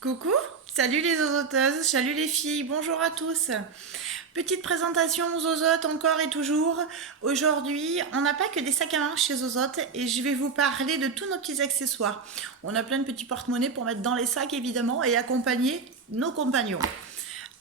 Coucou, salut les zozoteuses, salut les filles, bonjour à tous. Petite présentation Zozote encore et toujours. Aujourd'hui, on n'a pas que des sacs à main chez Zozote et je vais vous parler de tous nos petits accessoires. On a plein de petits porte-monnaies pour mettre dans les sacs évidemment et accompagner nos compagnons.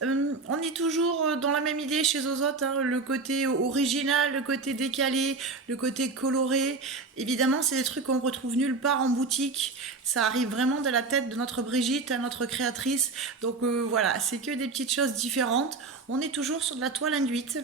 On est toujours dans la même idée chez Zozote, hein, le côté original, le côté décalé, le côté coloré. Évidemment, c'est des trucs qu'on retrouve nulle part en boutique. Ça arrive vraiment de la tête de notre Brigitte, notre créatrice. Donc voilà, c'est que des petites choses différentes. On est toujours sur de la toile induite.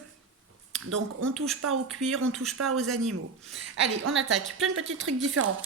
Donc on touche pas au cuir, on touche pas aux animaux. Allez, on attaque. Plein de petits trucs différents.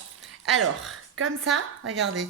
Alors, comme ça, regardez.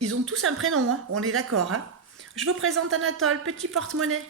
Ils ont tous un prénom, hein, on est d'accord, hein. Je vous présente Anatole, petit porte-monnaie.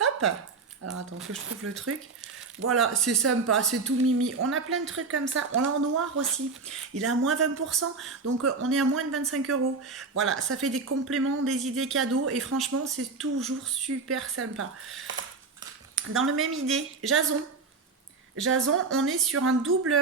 Hop. Alors attends que je trouve le truc. Voilà, c'est sympa, c'est tout mimi. On a plein de trucs comme ça. On l'a en noir aussi. Il est à moins 20%. Donc on est à moins de 25 euros. Voilà, ça fait des compléments, des idées cadeaux. Et franchement, c'est toujours super sympa. Dans la même idée, Jason. Jason, on est sur un double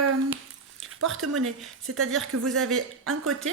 porte-monnaie. C'est-à-dire que vous avez un côté,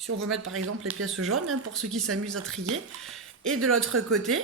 si on veut mettre par exemple les pièces jaunes, hein, pour ceux qui s'amusent à trier, et de l'autre côté,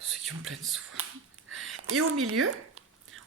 ceux qui ont plein de sous. Et au milieu,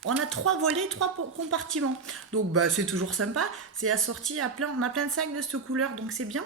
on a 3 volets, 3 compartiments. Donc bah, c'est toujours sympa, c'est assorti à plein, on a plein de sacs de cette couleur, donc c'est bien.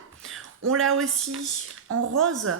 On l'a aussi en rose.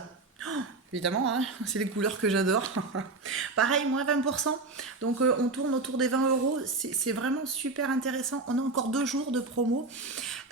Oh, évidemment, hein, c'est les couleurs que j'adore. Pareil, moins 20%. Donc on tourne autour des 20 euros. C'est vraiment super intéressant. On a encore 2 jours de promo.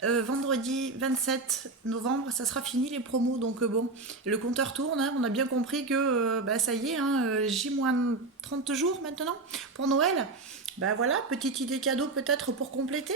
Vendredi 27 novembre, ça sera fini les promos. Donc bon, le compteur tourne. Hein, on a bien compris que bah, ça y est, hein, J-30 jours maintenant pour Noël. Bah voilà, petite idée cadeau peut-être pour compléter.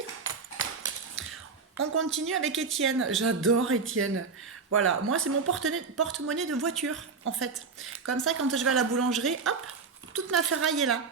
On continue avec Étienne. J'adore Étienne. Voilà, moi c'est mon porte-monnaie de voiture en fait. Comme ça, quand je vais à la boulangerie, hop, toute ma ferraille est là.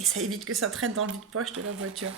Et ça évite que ça traîne dans le vide-poche de la voiture.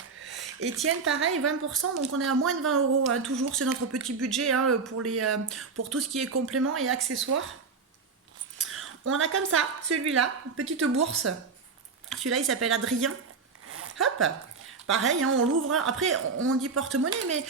Étienne, pareil, 20%, donc on est à moins de 20 euros. Hein, toujours, c'est notre petit budget hein, pour tout ce qui est compléments et accessoires. On a comme ça, celui-là, une petite bourse. Celui-là, il s'appelle Adrien. Hop, pareil, hein, on l'ouvre. Après, on dit porte-monnaie, mais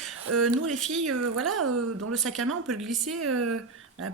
nous, les filles, voilà, dans le sac à main, on peut le glisser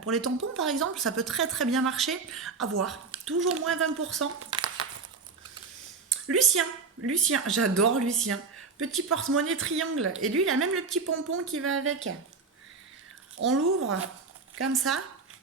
pour les tampons, par exemple. Ça peut très très bien marcher. À voir. Toujours moins 20%. Lucien, j'adore Lucien. Petit porte-monnaie triangle. Et lui, il a même le petit pompon qui va avec. On l'ouvre comme ça.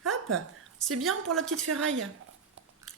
Hop, c'est bien pour la petite ferraille.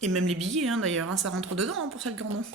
Et même les billets, hein, d'ailleurs, hein, ça rentre dedans hein, pour celles qui en ont.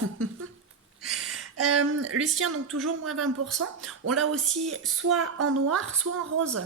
Lucien, donc toujours moins 20%. On l'a aussi soit en noir, soit en rose,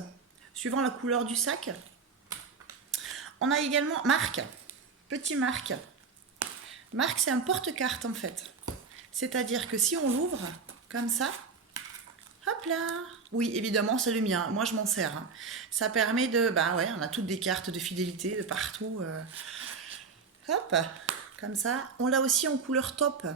suivant la couleur du sac. On a également Marc, petit Marc. Marc, c'est un porte-carte en fait. C'est-à-dire que si on l'ouvre comme ça, hop là. Oui, évidemment, c'est le mien. Moi, je m'en sers. Hein. Ça permet de... Bah ouais, on a toutes des cartes de fidélité de partout. Hop, comme ça. On l'a aussi en couleur top.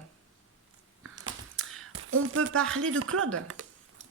On peut parler de Claude.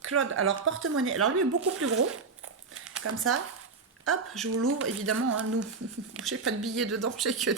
Claude, alors porte-monnaie. Alors lui est beaucoup plus gros. Comme ça. Hop, je vous l'ouvre. Évidemment, hein, nous, j'ai pas de billets dedans, j'ai que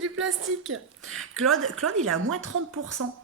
du plastique. Claude, il est à moins 30%.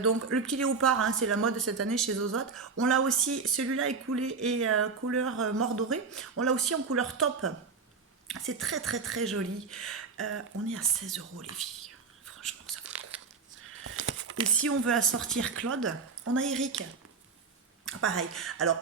Donc le petit léopard, hein, c'est la mode cette année chez Zozote. On l'a aussi, celui-là est couleur mordoré. On l'a aussi en couleur top. C'est très très très joli. On est à 16 euros les filles. Franchement, ça vaut le coup. Et si on veut assortir Claude, on a Eric. Pareil. Alors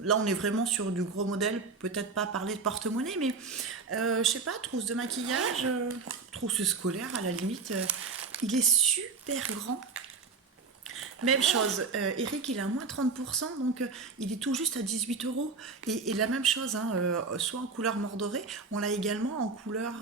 là, on est vraiment sur du gros modèle. Peut-être pas parler de porte-monnaie, mais je sais pas, trousse de maquillage, trousse scolaire à la limite. Il est super grand. Même chose, Eric il est à moins 30%, donc il est tout juste à 18 euros. Et la même chose, hein, soit en couleur mordorée, on l'a également en couleur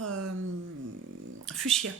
fuchsia.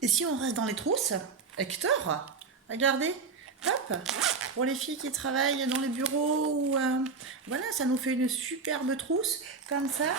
Et si on reste dans les trousses, Hector, regardez, hop, pour les filles qui travaillent dans les bureaux, ou voilà, ça nous fait une superbe trousse, comme ça,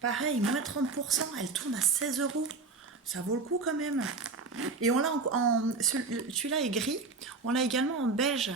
pareil, moins 30%, elle tourne à 16 euros. Ça vaut le coup quand même. Et on l'a celui-là est gris, on l'a également en beige.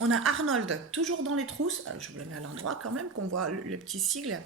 On a Arnold, toujours dans les trousses. Je vous le mets à l'endroit quand même, qu'on voit le petit sigle.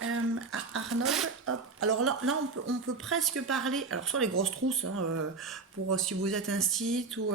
Arnold, hop. Alors là on peut presque parler, alors sur les grosses trousses, hein, pour si vous êtes un site ou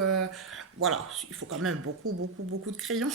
voilà, il faut quand même beaucoup de crayons.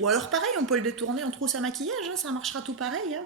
Ou alors pareil, on peut le détourner en trousse à maquillage, hein, ça marchera tout pareil. Hein.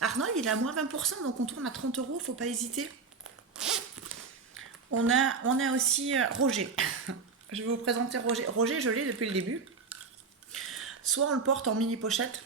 Arnold, il est à moins 20%, donc on tourne à 30 €, faut pas hésiter. On a aussi Roger. Je vais vous présenter Roger. Roger, je l'ai depuis le début. Soit on le porte en mini pochette,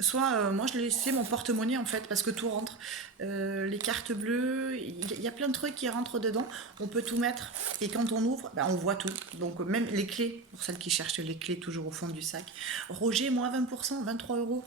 soit moi je l'ai laissé mon porte-monnaie en fait parce que tout rentre. Les cartes bleues, il y a plein de trucs qui rentrent dedans. On peut tout mettre et quand on ouvre, ben, on voit tout. Donc même les clés, pour celles qui cherchent les clés toujours au fond du sac. Roger, moins 20%, 23 €.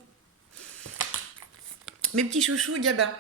Mes petits chouchous, Gabin.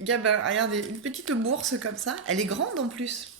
Gabin, regardez, une petite bourse comme ça. Elle est grande en plus.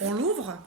On l'ouvre.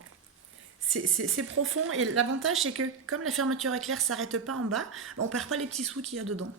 C'est profond et l'avantage c'est que comme la fermeture éclair s'arrête pas en bas, on perd pas les petits sous qu'il y a dedans.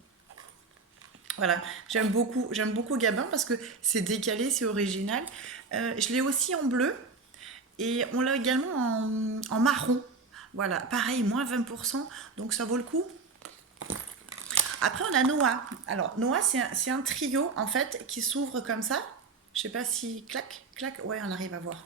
Voilà, j'aime beaucoup Gabin parce que c'est décalé, c'est original. Je l'ai aussi en bleu et on l'a également en marron. Voilà, pareil, moins 20%, donc ça vaut le coup. Après, on a Noah. Alors, Noah, c'est un trio, en fait, qui s'ouvre comme ça. Je sais pas si... Clac, clac. Ouais, on arrive à voir.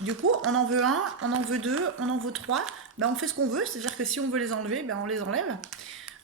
Du coup, on en veut un, on en veut deux, on en veut trois. Ben, on fait ce qu'on veut. C'est-à-dire que si on veut les enlever, ben, on les enlève.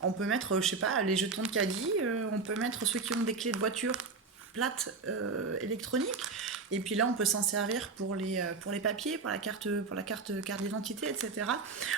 On peut mettre, je sais pas, les jetons de caddie. On peut mettre ceux qui ont des clés de voiture plates électroniques. Et puis là, on peut s'en servir pour les papiers, pour la carte d'identité, etc.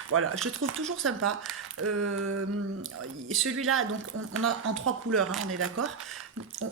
Voilà, je le trouve toujours sympa. Celui-là, donc, on a en 3 couleurs, hein, on est d'accord.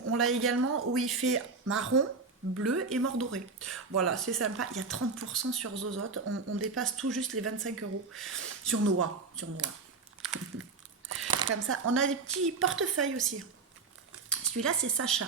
On l'a également où il fait marron, bleu et mordoré. Voilà, c'est sympa. Il y a 30% sur Zozote. On dépasse tout juste les 25 € sur Noah. Comme ça, on a des petits portefeuilles aussi. Celui-là, c'est Sacha.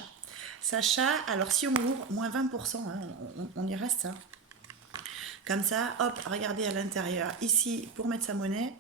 Sacha, alors si on ouvre, moins 20%, hein, on y reste. Hein. Comme ça, hop, regardez à l'intérieur. Ici, pour mettre sa monnaie.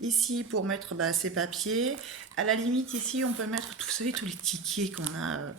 Ici, pour mettre ses papiers. À la limite, ici, on peut mettre, vous savez, tous les tickets qu'on a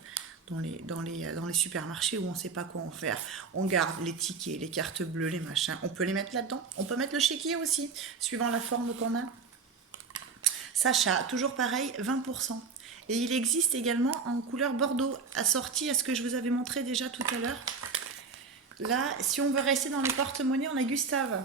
dans les supermarchés où on ne sait pas quoi en faire. On garde les tickets, les cartes bleues, les machins. On peut les mettre là-dedans. On peut mettre le chéquier aussi, suivant la forme qu'on a. Sacha, toujours pareil, 20%. Et il existe également en couleur bordeaux, assorti à ce que je vous avais montré déjà tout à l'heure. Là, si on veut rester dans les porte-monnaies, on a Gustave.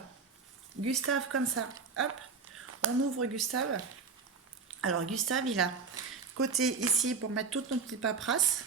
Gustave comme ça. Hop, on ouvre Gustave. Alors Gustave, il a côté ici pour mettre toutes nos petites paperasses.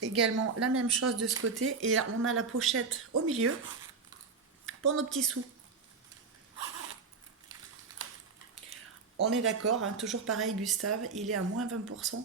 Également la même chose de ce côté. Et là, on a la pochette au milieu pour nos petits sous. On est d'accord, hein, toujours pareil Gustave, il est à moins 20%.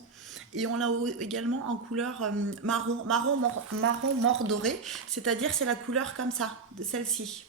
Et on l'a également en couleur marron mordoré, c'est-à-dire c'est la couleur comme ça, de celle-ci.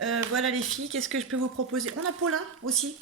Voilà les filles, qu'est-ce que je peux vous proposer? On a Paulin aussi.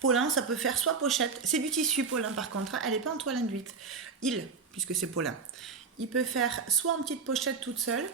Paulin, ça peut faire soit pochette, c'est du tissu Paulin par contre, hein, elle n'est pas en toile induite. Puisque c'est Paulin. Il peut faire soit en petite pochette toute seule,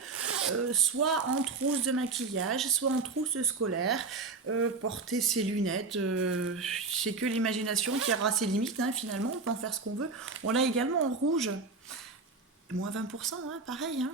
soit en trousse de maquillage, soit en trousse scolaire, porter ses lunettes. C'est que l'imagination qui aura ses limites, hein, finalement, on peut en faire ce qu'on veut. On l'a également en rouge, moins 20%, hein, pareil. Hein.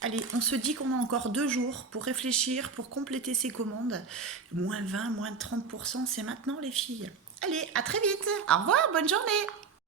Allez, on se dit qu'on a encore 2 jours pour réfléchir, pour compléter ses commandes. Moins 20, moins 30%, c'est maintenant les filles. Allez, à très vite. Au revoir, bonne journée.